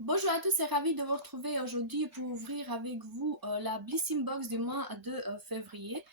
Bonjour à tous et ravi de vous retrouver aujourd'hui pour ouvrir avec vous la Blissing Box du mois de février.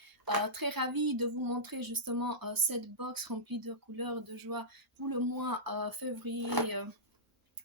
Très ravi de vous montrer justement cette box remplie de couleurs de joie pour le mois février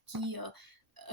qui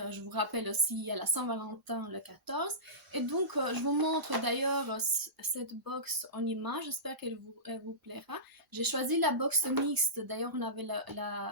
je vous rappelle aussi, il y a la Saint-Valentin le 14. Et donc, je vous montre d'ailleurs cette box en image. J'espère elle vous plaira. J'ai choisi la box mixte. D'ailleurs, on avait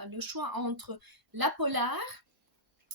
le choix entre la Polar,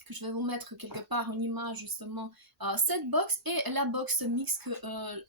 que je vais vous mettre quelque part une image justement, cette box et la box mix que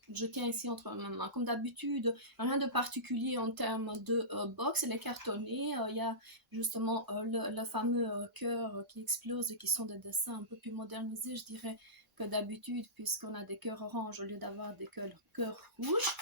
je tiens ici entre mes mains. Comme d'habitude, rien de particulier en termes de box, elle est cartonnée. Il y a justement le fameux cœur qui explose et qui sont des dessins un peu plus modernisés, je dirais, que d'habitude, puisqu'on a des cœurs orange au lieu d'avoir des cœurs rouges.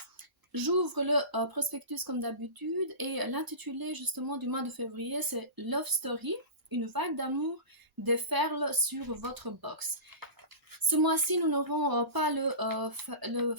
J'ouvre le prospectus comme d'habitude et l'intitulé justement du mois de février, c'est Love Story, une vague d'amour déferle sur votre box. Ce mois-ci, nous n'aurons pas le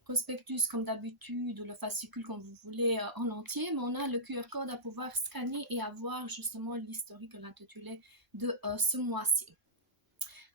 prospectus comme d'habitude, ou le fascicule comme vous voulez en entier, mais on a le QR code à pouvoir scanner et avoir justement l'historique, l'intitulé de ce mois-ci.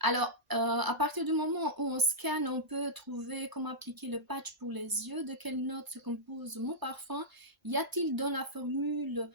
Alors, à partir du moment où on scanne, on peut trouver comment appliquer le patch pour les yeux, de quelle note se compose mon parfum, y a-t-il dans la formule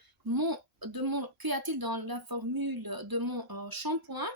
qu'y a-t-il dans la formule de mon shampoing.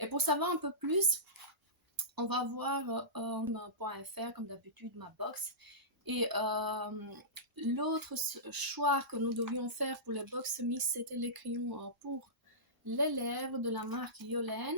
Et pour savoir un peu plus, on va voir .fr comme d'habitude ma box. Et l'autre choix que nous devions faire pour le box mix, c'était les crayons pour les lèvres de la marque Yolène.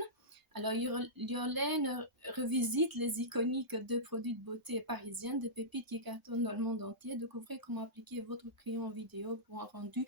Alors, Yolène revisite les iconiques de produits de beauté parisiennes, des pépites qui cartonnent dans le monde entier. Découvrez comment appliquer votre crayon vidéo pour un rendu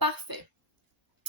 parfait.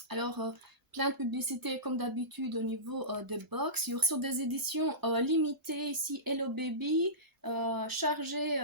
Alors, plein de publicités comme d'habitude au niveau des box. Sur des éditions limitées, ici Hello Baby, changer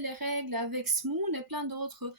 les règles avec Smoon et plein d'autres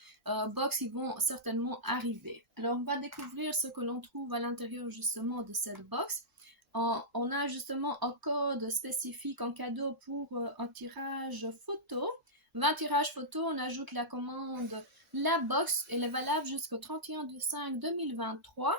box qui vont certainement arriver. Alors, on va découvrir ce que l'on trouve à l'intérieur justement de cette box. On a justement un code spécifique en cadeau pour un tirage photo. 20 tirages photo, on ajoute la commande. La box, elle est valable jusqu'au 31/5/2023.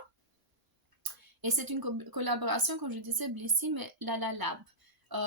Et c'est une collaboration, comme je disais, Blissy, mais La Lab.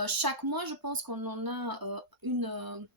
Chaque mois, je pense qu'on en a une.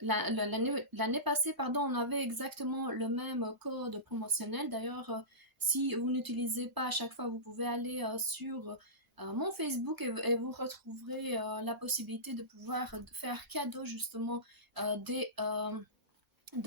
L'année passée, pardon, on avait exactement le même code promotionnel. D'ailleurs, si vous n'utilisez pas à chaque fois, vous pouvez aller sur mon Facebook et vous retrouverez la possibilité de pouvoir faire cadeau justement de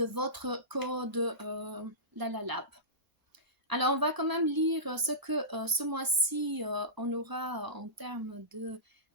votre code La Lab. Alors, on va quand même lire ce que ce mois-ci on aura en termes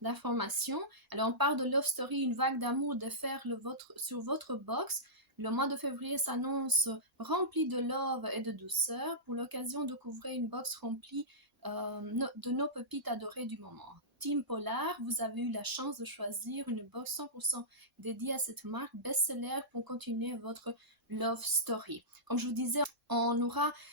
d'informations. Alors, on parle de Love Story, une vague d'amour déferle sur votre box. Le mois de février s'annonce rempli de love et de douceur. Pour l'occasion, découvrez une box remplie de nos pépites adorées du moment. Team Polar, vous avez eu la chance de choisir une box 100% dédiée à cette marque best-seller pour continuer votre Love Story. Comme je vous disais, on aura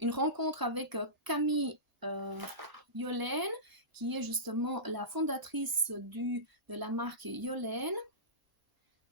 une rencontre avec Camille Yolène, qui est justement la fondatrice de la marque Yolène.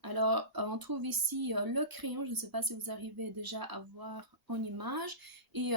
Alors, on trouve ici le crayon, je ne sais pas si vous arrivez déjà à voir en image. Et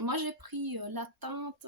moi, j'ai pris la teinte.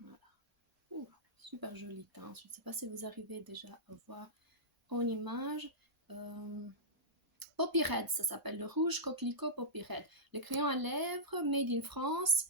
Voilà. Super jolie teinte. Je ne sais pas si vous arrivez déjà à voir en image. Poppy Red, ça s'appelle le rouge coquelicot Poppy Red. Le crayon à lèvres, made in France.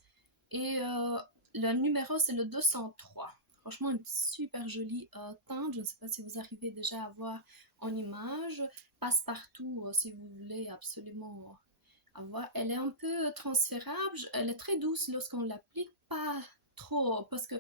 Et le numéro, c'est le 203. Franchement, une super jolie teinte. Je ne sais pas si vous arrivez déjà à voir en image. Passe-partout, si vous voulez absolument avoir. Elle est un peu transférable. Elle est très douce lorsqu'on l'applique. Pas trop, parce que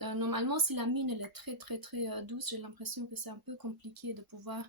normalement, si la mine elle est très très très douce, j'ai l'impression que c'est un peu compliqué de pouvoir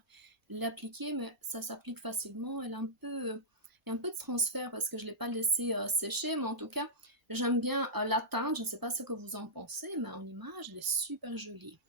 l'appliquer, mais ça s'applique facilement. Elle a il y a un peu de transfert parce que je ne l'ai pas laissé sécher, mais en tout cas, j'aime bien la teinte. Je ne sais pas ce que vous en pensez, mais en image, elle est super jolie.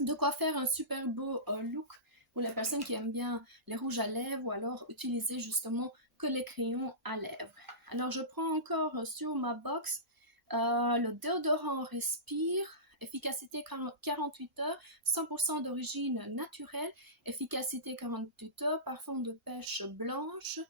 De quoi faire un super beau look pour les personnes qui aiment bien les rouges à lèvres ou alors utiliser justement que les crayons à lèvres. Alors, je prends encore sur ma box le déodorant Respire, efficacité 48 heures, 100% d'origine naturelle, efficacité 48 heures, parfum de pêche blanche,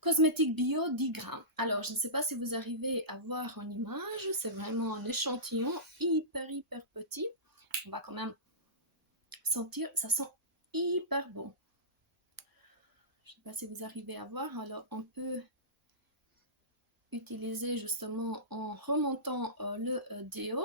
Cosmétique bio 10 grammes. Alors, je ne sais pas si vous arrivez à voir en image, c'est vraiment un échantillon hyper petit. On va quand même sentir, ça sent hyper bon. Je ne sais pas si vous arrivez à voir, alors on peut utiliser justement en remontant le déo.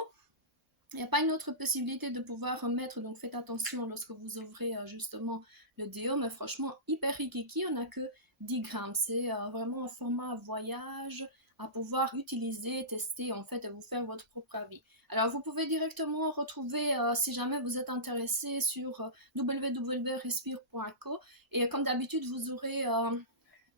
Il n'y a pas une autre possibilité de pouvoir remettre, donc faites attention lorsque vous ouvrez justement le déo, mais franchement hyper rikiki, on n'a que 10 grammes. C'est vraiment un format voyage à pouvoir utiliser, tester en fait et vous faire votre propre avis. Alors vous pouvez directement retrouver si jamais vous êtes intéressé sur www.respire.co et comme d'habitude vous aurez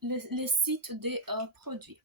les sites des produits.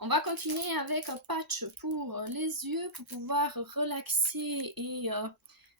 On va continuer avec un patch pour les yeux pour pouvoir relaxer et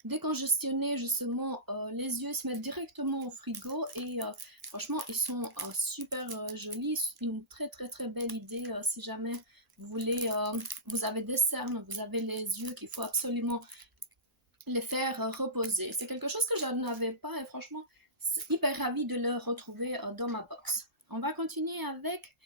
décongestionner justement les yeux, se mettre directement au frigo et franchement ils sont super jolis, une très belle idée si jamais vous voulez, vous avez des cernes, vous avez les yeux qu'il faut absolument les faire reposer. C'est quelque chose que je n'avais pas et franchement hyper ravie de le retrouver dans ma box. On va continuer avec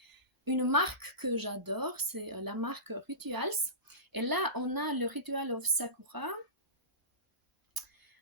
une marque que j'adore, c'est la marque Rituals. Et là, on a le Ritual of Sakura.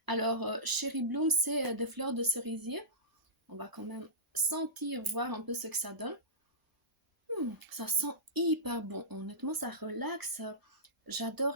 Alors, Cherry Bloom, c'est des fleurs de cerisier. On va quand même sentir, voir un peu ce que ça donne. Ça sent hyper bon. Honnêtement, ça relaxe. J'adore.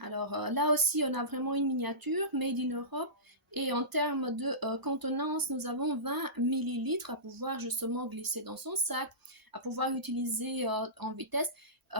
Alors là aussi, on a vraiment une miniature made in Europe. Et en termes de contenance, nous avons 20 ml à pouvoir justement glisser dans son sac, à pouvoir utiliser en vitesse.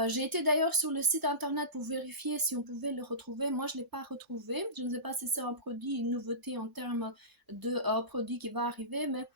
J'ai été d'ailleurs sur le site internet pour vérifier si on pouvait le retrouver. Moi, je ne l'ai pas retrouvé. Je ne sais pas si c'est un produit, une nouveauté en termes de produit qui va arriver, mais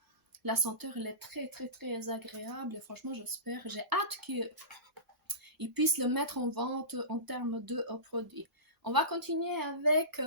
la senteur, elle est très agréable. Et franchement, j'espère, j'ai hâte qu'ils puissent le mettre en vente en termes de produits. On va continuer avec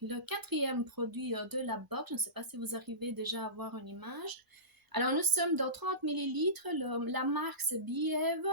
le quatrième produit de la box. Je ne sais pas si vous arrivez déjà à voir une image. Alors, nous sommes dans 30 ml. La marque, c'est Behave.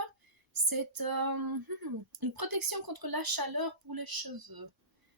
C'est une protection contre la chaleur pour les cheveux.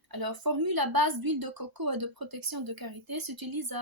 Alors, formule à base d'huile de coco et de protection de karité s'utilise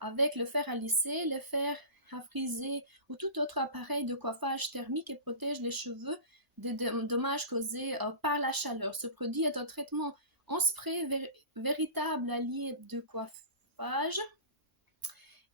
avec le fer à lisser, le fer à friser ou tout autre appareil de coiffage thermique et protège les cheveux des dommages causés par la chaleur. Ce produit est un traitement en spray véritable allié de coiffage.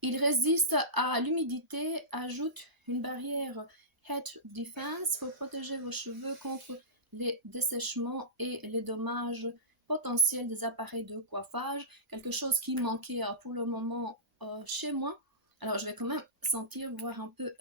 Il résiste à l'humidité, ajoute une barrière Heat Defense pour protéger vos cheveux contre les dessèchements et les dommages potentiels des appareils de coiffage. Quelque chose qui manquait pour le moment chez moi. Alors je vais quand même sentir, voir un peu.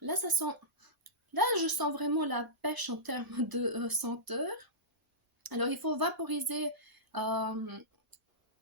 Là ça sent. Là je sens vraiment la pêche en termes de senteur. Alors il faut vaporiser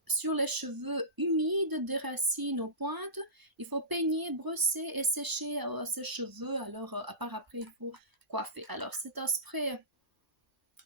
sur les cheveux humides, des racines aux pointes. Il faut peigner, brosser et sécher ses cheveux. Alors, à part après, il faut coiffer. Alors, c'est un spray.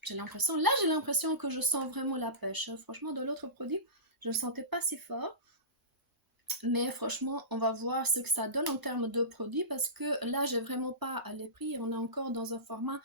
J'ai l'impression que je sens vraiment la pêche. Franchement, de l'autre produit, je ne le sentais pas si fort. Mais franchement, on va voir ce que ça donne en termes de produits parce que là, j'ai vraiment pas les prix. On est encore dans un format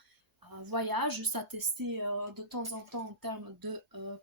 voyage, juste à tester de temps en temps en termes de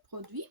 produits.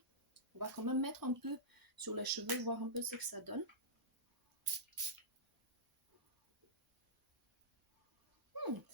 On va quand même mettre un peu sur les cheveux, voir un peu ce que ça donne.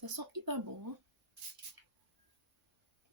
Ça sent hyper bon. Hein.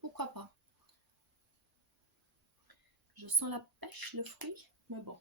Pourquoi pas? Je sens la pêche, le fruit, mais bon,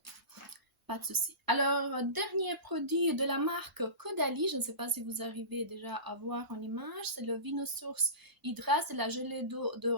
pas de souci. Alors, dernier produit de la marque Caudalie, je ne sais pas si vous arrivez déjà à voir en image, c'est le Vinosource Hydra, c'est la gelée d'eau de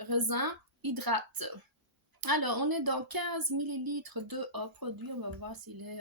raisin hydrate. Alors, on est dans 15 ml de produit, on va voir s'il est...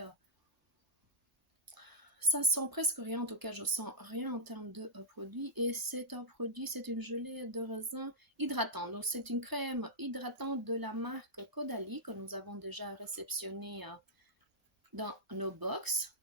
ça sent presque rien, en tout cas je sens rien en termes de produit et c'est un produit, c'est une gelée de raisin hydratante. Donc c'est une crème hydratante de la marque Caudalie que nous avons déjà réceptionnée dans nos box.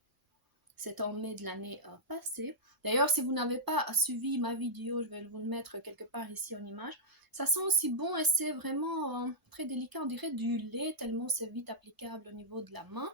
C'est en mai de l'année passée. D'ailleurs, si vous n'avez pas suivi ma vidéo, je vais vous le mettre quelque part ici en image. Ça sent aussi bon et c'est vraiment très délicat, on dirait du lait tellement c'est vite applicable au niveau de la main.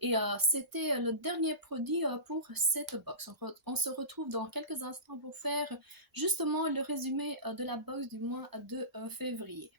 Et c'était le dernier produit pour cette box. On se retrouve dans quelques instants pour faire justement le résumé de la box du mois de février.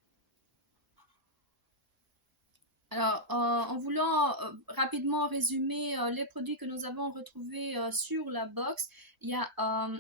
Alors, en voulant rapidement résumer les produits que nous avons retrouvés sur la box, il y a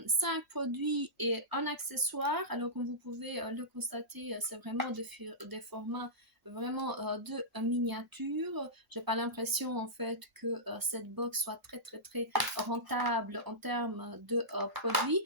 5 produits et un accessoire. Alors, comme vous pouvez le constater, c'est vraiment des formats vraiment de miniature. J'ai pas l'impression en fait que cette box soit très rentable en termes de produits.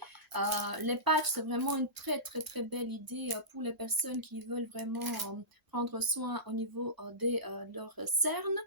Les patchs, c'est vraiment une très belle idée pour les personnes qui veulent vraiment prendre soin au niveau de leurs cernes.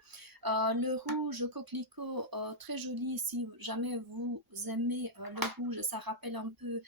Le rouge coquelicot, très joli si jamais vous aimez le rouge, ça rappelle un peu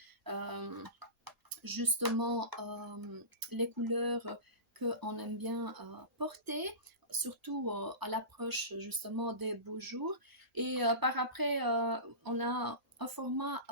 justement les couleurs qu'on aime bien porter, surtout à l'approche justement des beaux jours. Et par après, on a un format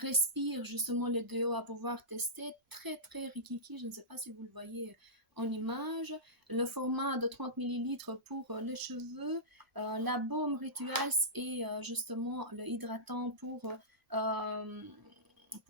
respire justement les déos à pouvoir tester, très rikiki, je ne sais pas si vous le voyez en image. Le format de 30 millilitres pour les cheveux, la baume rituals et justement le hydratant pour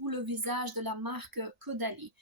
le visage de la marque Caudalie.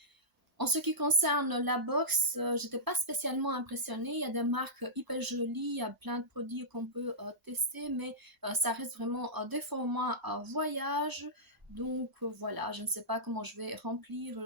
En ce qui concerne la box, j'étais pas spécialement impressionnée. Il y a des marques hyper jolies, il y a plein de produits qu'on peut tester, mais ça reste vraiment des formats voyage. Donc voilà, je ne sais pas comment je vais remplir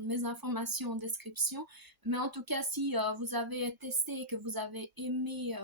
mes informations en description, mais en tout cas, si vous avez testé et que vous avez aimé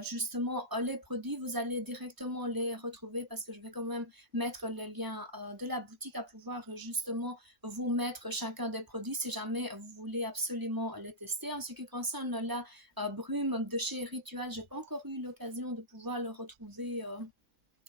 justement les produits, vous allez directement les retrouver parce que je vais quand même mettre le lien de la boutique à pouvoir justement vous mettre chacun des produits si jamais vous voulez absolument les tester. En ce qui concerne la brume de chez Ritual, j'ai pas encore eu l'occasion de pouvoir le retrouver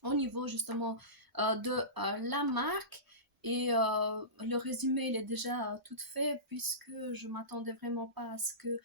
au niveau justement de la marque. Et le résumé il est déjà tout fait puisque je m'attendais vraiment pas à ce que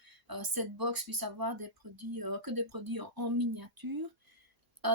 cette box puisse avoir des produits que des produits en miniature.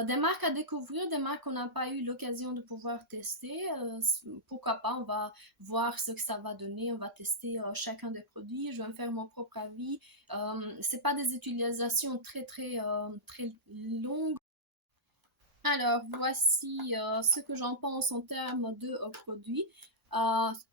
Des marques à découvrir, des marques qu'on n'a pas eu l'occasion de pouvoir tester. Pourquoi pas, on va voir ce que ça va donner. On va tester chacun des produits. Je vais me faire mon propre avis. C'est pas des utilisations très longues. Alors, voici ce que j'en pense en termes de produits.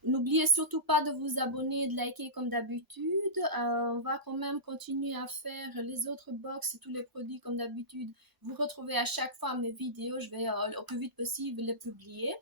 N'oubliez surtout pas de vous abonner et de liker comme d'habitude. On va quand même continuer à faire les autres box et tous les produits comme d'habitude. Vous retrouvez à chaque fois mes vidéos. Je vais au plus vite possible les publier.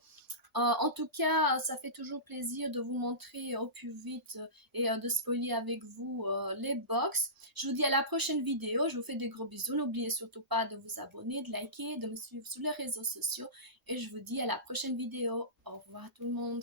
En tout cas, ça fait toujours plaisir de vous montrer au plus vite et de spoiler avec vous les box. Je vous dis à la prochaine vidéo. Je vous fais des gros bisous. N'oubliez surtout pas de vous abonner, de liker, de me suivre sur les réseaux sociaux. Et je vous dis à la prochaine vidéo. Au revoir tout le monde.